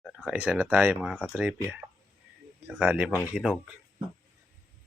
Nakaisa na tayo mga katripya. Saka 5 hinog.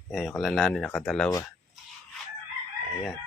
Ayan, yung kalananin nakadalawa. Ayan.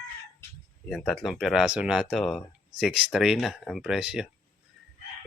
Yung 3 piraso na to, 6.3 na ang presyo.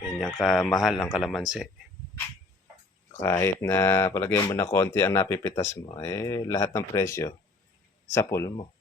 Yan yung kamahal ang kalamansi. Kahit na palagay mo na konti ang napipitas mo, lahat ng presyo sa pool mo.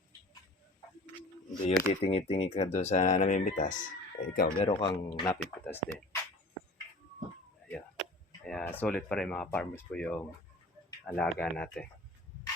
Hindi yung titingin-tingin ka doon sa namimitas. Ikaw, meron kang napipitas din. Ayan. Kaya solid pa rin mga farmers po yung alaga natin.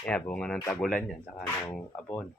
Kaya bunga ng tagulan yan, saka ng abon.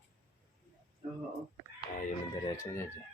Oo. Yun ang diretso niya dyan.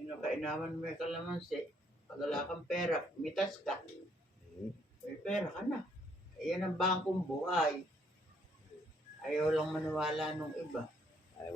Pinakainaman mo yung kalamansi. Pag wala kang pera, mitas ka. May pera ka na. Ayan ang bangkong buhay. Ayaw lang maniwala nung iba.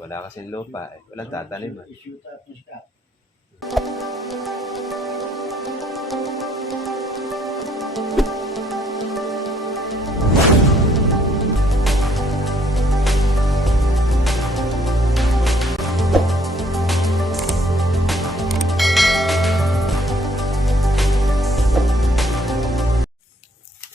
Wala kasing lupa. Walang tataniman.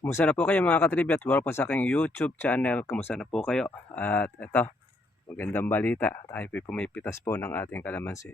Kumusta na po kayo mga katribi at welcome sa aking YouTube channel. Kumusta na po kayo? At ito, magandang balita. Tayo po pumipitas po ng ating kalamansi.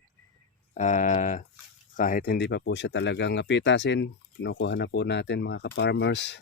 Kahit hindi pa po siya talagang pitasin, kinukuha na po natin mga ka-farmers.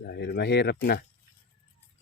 Dahil mahirap na.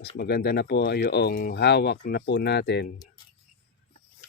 Mas maganda na po yung hawak na po natin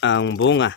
ang bunga.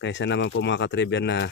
Kaysa naman po mga katribi na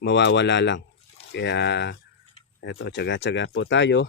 mawawala lang. Kaya ito, tsaga-tsaga po tayo.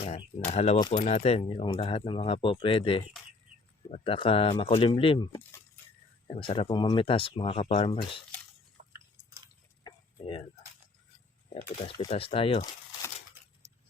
Yan, nahalawa po natin yung lahat ng mga po pwede. At makulimlim. Masarap pong mamitas mga ka-farmers. Ayan. Kaya pitas-pitas tayo.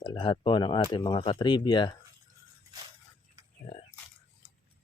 Sa lahat po ng ating mga katribya.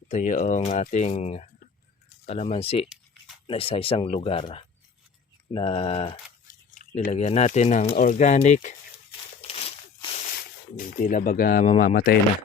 Ito yung ating kalamansi na sa isang lugar na nilagyan natin ng organic. Tila baga mamamatay na,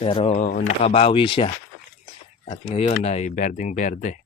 pero nakabawi siya at ngayon ay berdeng berde.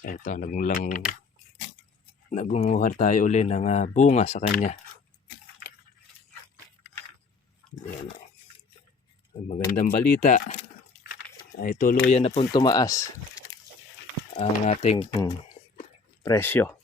Ito, nagunguha tayo uli ng bunga sa kanya. Yan. Ang magandang balita ay tuluyan na pong tumaas ang ating presyo.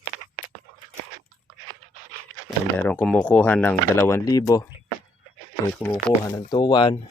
Meron kumukuha ng 2,000, may kumukuha ng 2,100.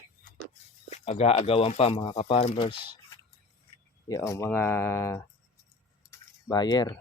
Aga-agawan pa mga ka-farmers yung mga buyer.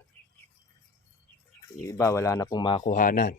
Iba wala na pong makuhanan,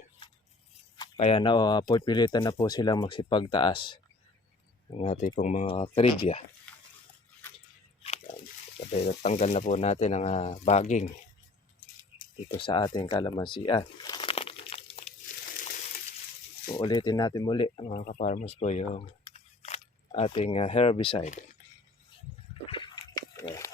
kaya na pilitan na po silang magsipagtaas ng ating pong mga trivia. Sabay tanggal na po natin ang bagging dito sa ating kalamansian. Uulitin natin muli mga ka-farmers po yung ating herbicide.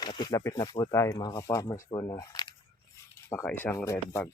Lapit-lapit na po tayo mga ka-farmers po na makaisang red bag.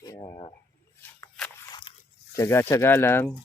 Kaya tsaga-tsaga lang.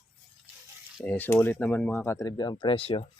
Sulit naman mga katribya ang presyo.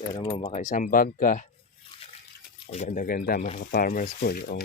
Pero mo makaisang bag ka, ang ganda-ganda mga ka-farmers po yung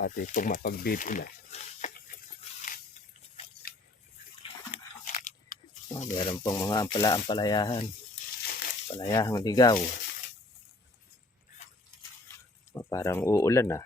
ating pong mapagbibilan. Meron pong mga ampalayahan, palayahang ligaw. Parang uulan na.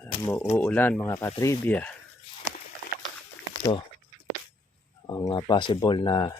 Alam mo, uulan mga katribya. Ito ang possible na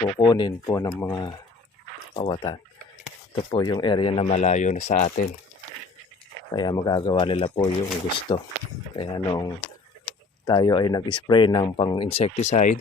kukunin po ng mga kawatan. Ito po yung area na malayo na sa atin, kaya magagawa nila po yung gusto. Kaya nung tayo ay nag-spray ng pang insecticide,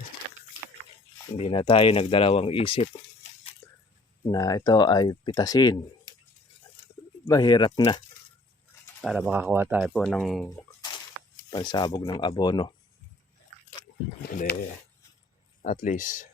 hindi na tayo nagdalawang isip na ito ay pitasin. Mahirap na, para makakuha tayo po ng pansabog ng abono. Hindi, at least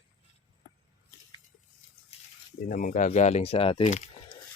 hindi naman gagaling sa ating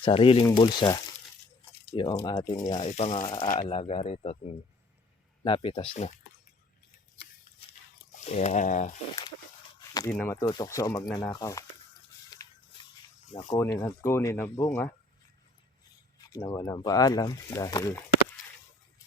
sariling bulsa yung ating ipang-aalaga rito. napitas na. Kaya hindi na matutokso ang magnanakaw. Nakunin at kunin ang bunga na walang paalam dahil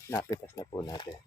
napitas na po natin.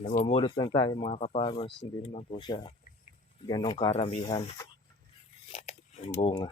Namumulot lang tayo mga kaparmers, hindi naman po siya ganong karamihan ang bunga.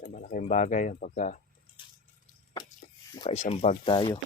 Kaya malaking bagay ang pagka makaisang bag tayo.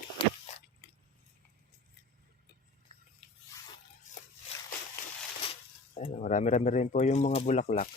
Ayun, marami-rami rin po yung mga bulaklak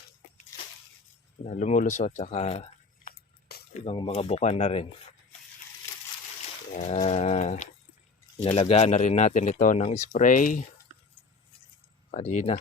na lumulusot, saka ibang mga bukan na rin. Kaya ilalagaan na rin natin ito ng spray kanina.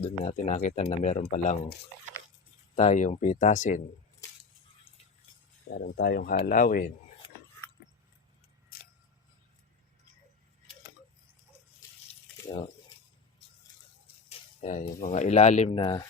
Doon natin nakita na meron palang tayong pitasin, meron tayong halawin. Yun. Kaya yung mga ilalim na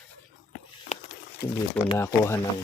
hindi po nakuha ng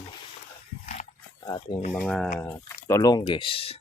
ating mga tolongges,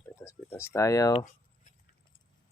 pitas-pitas tayo,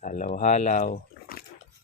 halaw-halaw.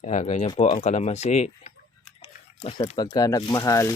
Kaya ganyan po ang kalamansi. Basta't pagka nagmahal,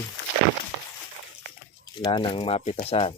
wala nang mapitasan.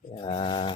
Kaya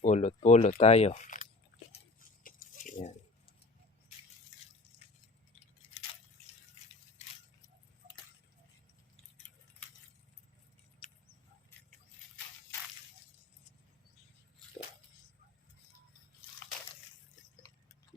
pulot-pulot tayo. Yan.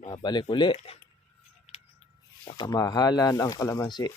Mabalik uli sa kamahalan ang kalamansi,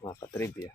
mga katribya.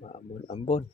Maambon-ambon.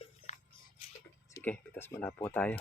Sige, pitas muna po tayo.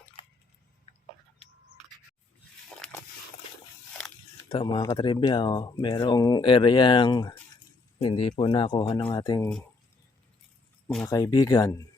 Ito mga katribya, merong areang hindi po nakuha ng ating mga kaibigan,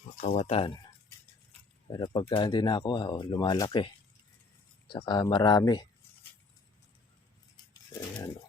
mga kawatan. Pero pagka hindi nakuha, lumalaki. Tsaka marami. Ayan.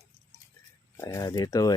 Kaya dito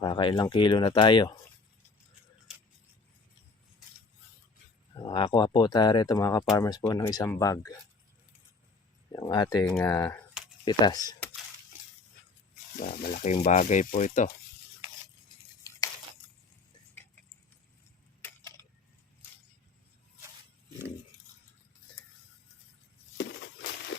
makakailang kilo na tayo. Makakuha po tayo rito mga ka-farmers po ng isang bag. Yung ating pitas. Malaking bagay po ito.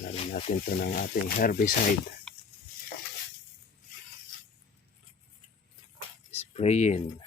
Lagyan natin ito ng ating herbicide. Sprayin.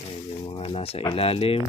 Ayan yung mga nasa ilalim.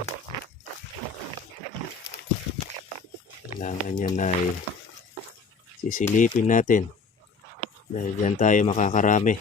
Kailangan yan ay sisilipin natin. Dahil dyan tayo makakarami.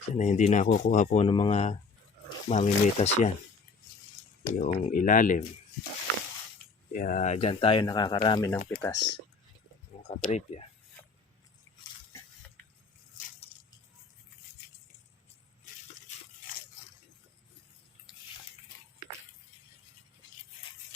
Kasi na hindi nakukuha po ng mga mamimitas yan. Yung ilalim. Kaya dyan tayo nakakarami ng pitas. Mga katribya.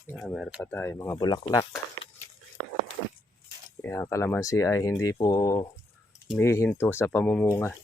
Meron pa tayo mga bulaklak. Kaya ang kalamansi ay hindi po humihinto sa pamumunga.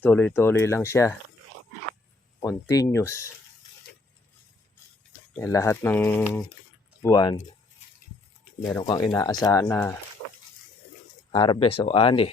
Tuloy-tuloy lang siya. Continuous. Kaya lahat ng buwan, meron kang inaasahan na harvest o ani.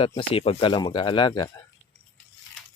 basta't masipag ka lang mag-aalaga.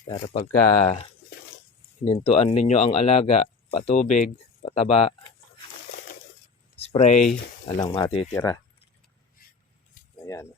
Pero pagka hinintuan ninyo ang alaga, patubig, pataba, spray, alang matitira. Ayan,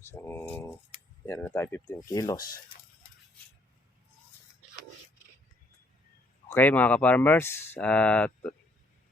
yan na tayo 15 kilos. Okay mga ka-farmers, at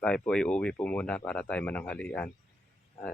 tayo po ay uuwi po muna para tayo mananghalian.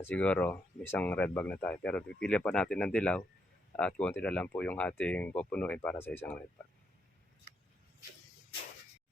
Siguro may isang red bag na tayo, pero pipili pa natin ng dilaw at konti na lang po yung ating pupunuin para sa isang red bag.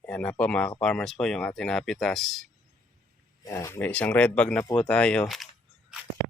Yan na po mga ka-farmers po yung ating napitas. Yan, may isang red bag na po tayo.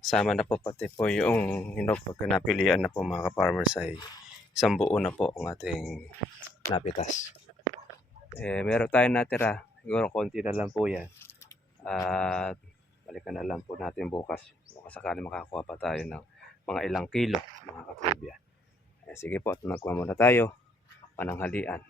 Sama na po pati po yung hinog. Pagka napilian na po mga ka-farmers ay isang buo na po ang ating napitas. Meron tayong natira. Siguro konti na lang po yan. At balikan na lang po natin bukas. Bukas sakali makakuha pa tayo ng mga ilang kilo mga katribya. Sige po, nagkuha muna tayo. Pananghalian.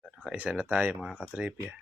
Nakaisa na tayo mga katribya.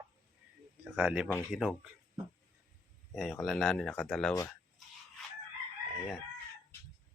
Saka 5 hinog. Ayan, yung kalalanin, nakadalawa. Ayan.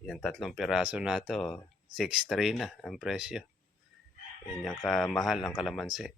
Yan 3 piraso na to. 6.3 na ang presyo. Yan yung kamahal ang kalamansi.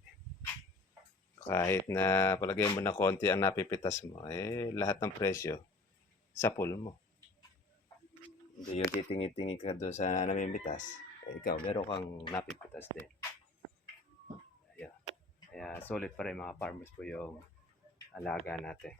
Kahit na palagay mo na konti ang napipitas mo, lahat ng presyo sa pool mo. Hindi yung titingin-tingin ka doon sa namimitas. Ikaw, meron kang napipitas din. Ayan. Kaya solid pa rin mga farmers po yung alaga natin.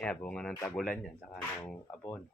Kaya bunga ng tagulan yan, saka ng abon.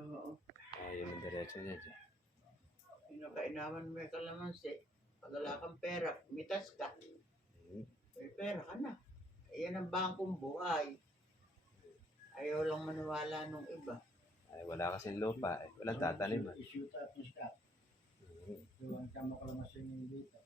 Oo. Yun ang diretso niya dyan. Pinakainaman mo yung kalamansi. Pag wala kang pera, mitas ka. May pera ka na. Ayan ang bangkong buhay. Ayaw lang maniwala nung iba. Ay, wala kasing lupa. Walang tataniman. Issue tapos ka. Tuwan ka mo kalamansin dito.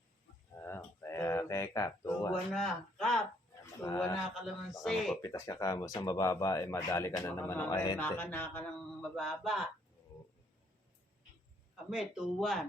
Kaya kap, Tuwa tuwa. na, kap. Tuwa na Baka kalamansi. mapapitas ka kamo sa mababa, madali ka na naman ng ahente. Makana ka ng mababa. Kami, tuwan.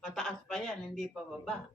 Pataas pa yan, hindi pa baba.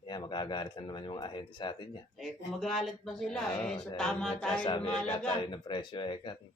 Kaya magagalit na naman yung ahente sa atin yan. Kung magalit ba sila, sa dahil tama tayo nagsasabi, lumalaga. tayo ng presyo,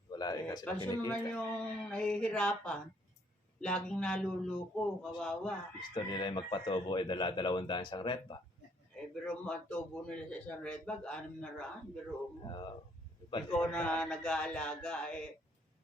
wala kasi Kaso naman kinikita. yung nahihirapan, laging naluluko, kawawa. Gusto nila yung magpatubo, dala-200 isang red ba? Biro mo ang tubo nila sa isang red bag, 600, biro mo. Diba? Ikaw na nag-aalaga,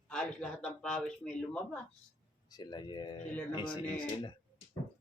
halos lahat ng pawis may lumabas. Sila Sila naman easy sila.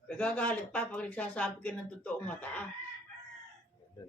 Nagagalit pa pag nagsasabi ka ng totoong mataas.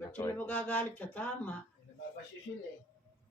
Ba't sila magagalit sa tama? Nababasyo sila eh.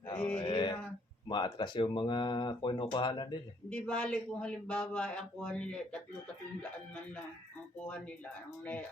Yun ang- Maatras yung mga kinukuhanan nila. Hindi balik kung halimbawa ang kuha nila, 300 man lang ang kuha nila,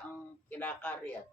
ang kinakaryat.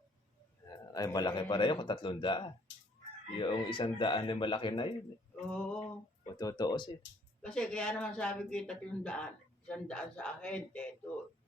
Ay, malaki pa rin yun kung 300. Yung 100 na malaki na yun. Oo. Kung tutuusin. Kasi kaya naman sabi ko yung 300, 100 sa ahente,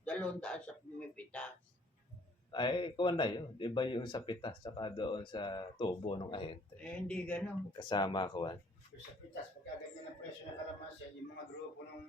200 sa pumipitas. Ay, kuha na yun. Iba yung sa pitas, saka doon sa tubo ng ahente. Hindi ganun. Kasama ko, Yung sa pitas, pagka ganyan ang presyo ng kalamansin, yung mga grupo ng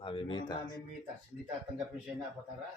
mamimitas. mga mamimitas, hindi tatanggapin siya na patara.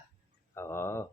Oo.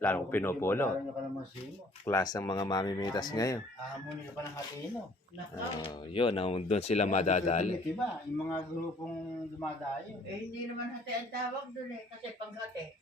Lalo kung pinupulo. Yung kalamansin mo. Klas ng mga mamimitas ngayon. Ahamunin ka pa ng hatino. Nakaw. Yun, doon sila madadali. Diba? Yung mga grupong dumadayo. Hindi naman hati ang tawag doon kasi pag hati,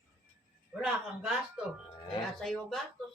wala kang gasto. Kaya sa'yo gastos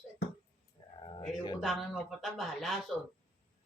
yung Yun. utangan mo pataba, lason.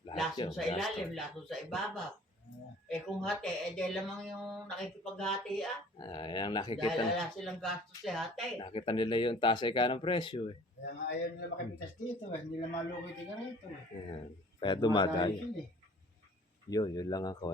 Lahat Lason yun, sa gasto. ilalim, lason sa ibabaw. Kung hati, dahil lamang yung nakikipaghati Ang nakikita, Dahil wala silang gastos sa hati. nakita nila yung tasay ka ng presyo. Kaya nga ayaw nila makipitas dito eh. Hindi nila malukit ka rito eh. Ayan. Kaya dumadayo. sila eh. Yun lang ako.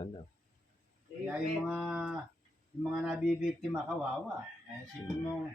Kaya yung mga nabibiktima kawawa. Isipin mo,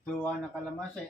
tuwa ng kalamansi,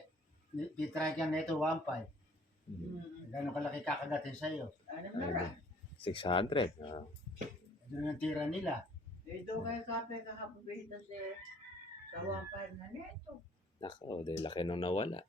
titry ka na ito 1.5. Gano'ng kalaki kakagatin sa'yo. Ano na? 600. Doon ang tira nila. Dito kayo kape kakapagpita sa 1.5 na neto. Nako, dahil laki nung nawala.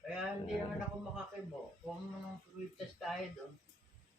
Kaya hindi naman ako makakibo. Kung nung pagpitas tayo doon,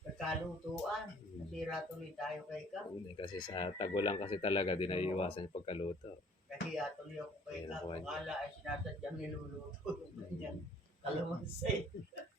nagkalutuan. Nasira tuloy tayo kay Kap. Kasi sa tagulang kasi talaga, di naiiwasan yung pagkaluto. Kaya tuloy ako kay Kap. Akala ay sinasadyang niluluto yung kanyang kalamansi.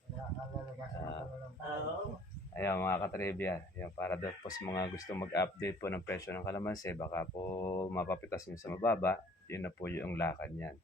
Kaya kalalaga sa mga Oo. Ayan mga katribya, yan, para daw po sa mga gusto mag-update po ng presyo ng kalamansi, baka po mapapitas nyo sa mababa, yun na po yung lakad niyan.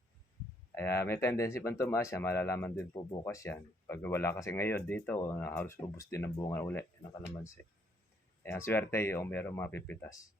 Kaya may tendency pang tumaas yan, malalaman din po bukas yan. Pag wala kasi ngayon dito, halos ubos din ang bunga uli ng kalamansi. Kaya swerte yung meron mapipitas.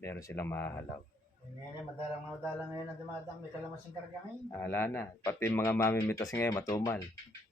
Meron silang mahahalaw. Ngayon, madalang ngayon ang dumadaan. May kalamasing karga ngayon. Wala na. Pati mga mamimitas ngayon, matumal.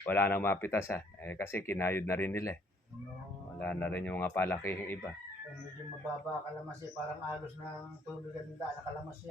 Wala nang mapitas kasi kinayod na rin nila. Wala na rin yung mga palakihing iba. Medyo mababa kalamansi. Parang agos ng tubig at daan na kalamansi.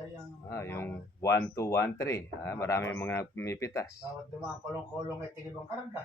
Yung 1, 2, 1, 3. Maraming mga pumipitas. Bawat dumaan kolong-kolong ay tigibang karga.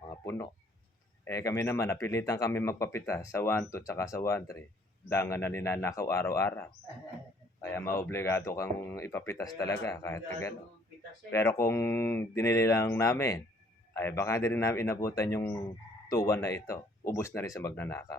Mga puno. Kami naman, napilitan kami magpapitas sa 1, 2, tsaka sa 1, 3. Dangan na ninanakaw araw-araw. Kaya maobligado kang ipapitas talaga kahit na gano'n. Pero kung dinili lang namin, ay baka din namin inabutan yung 2-1 na ito. Ubus na rin sa magnanakaw.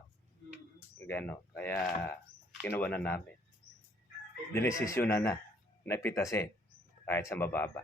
Gano'n. Kaya kinuha na namin. Dinesisyonan na pitasin kahit sa mababa.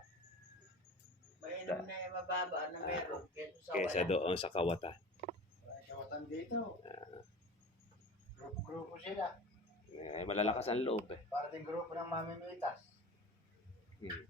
Mainam na yung mababa na meron Kesa doon sa kawatan. Kawatan dito. Grupo-grupo sila. Malalakas ang loob Para din grupo ng mamimitas. Hmm.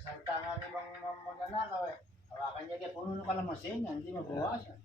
Salta nga ni bang magnanakaw Hawakan niya kaya puno ng kalamansi niya, hindi mabawasan.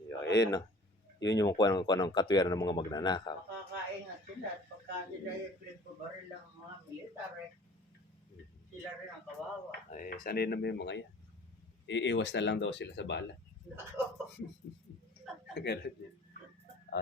Yun, no? Yun yung kung anong katwiran ng mga magnanakaw. Makakaingat sila at pagka sila yung pinagpabaril ng mga militar sila rin ang kawawa. Ay, sanay naman yung mga yan. Iiwas na lang daw sila sa bala. Ganun yun.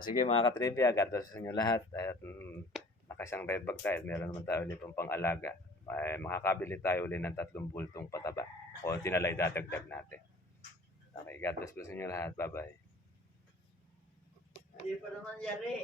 Sige mga katrivia, God bless sa inyo lahat. At nakasang red bag tayo. Meron naman tayo ulit pang alaga. Makakabili tayo ulit ng 3 bultong pataba. O tinalay dadagdag natin. Okay, God bless po sa inyo lahat. Bye-bye. Hindi pa naman yari.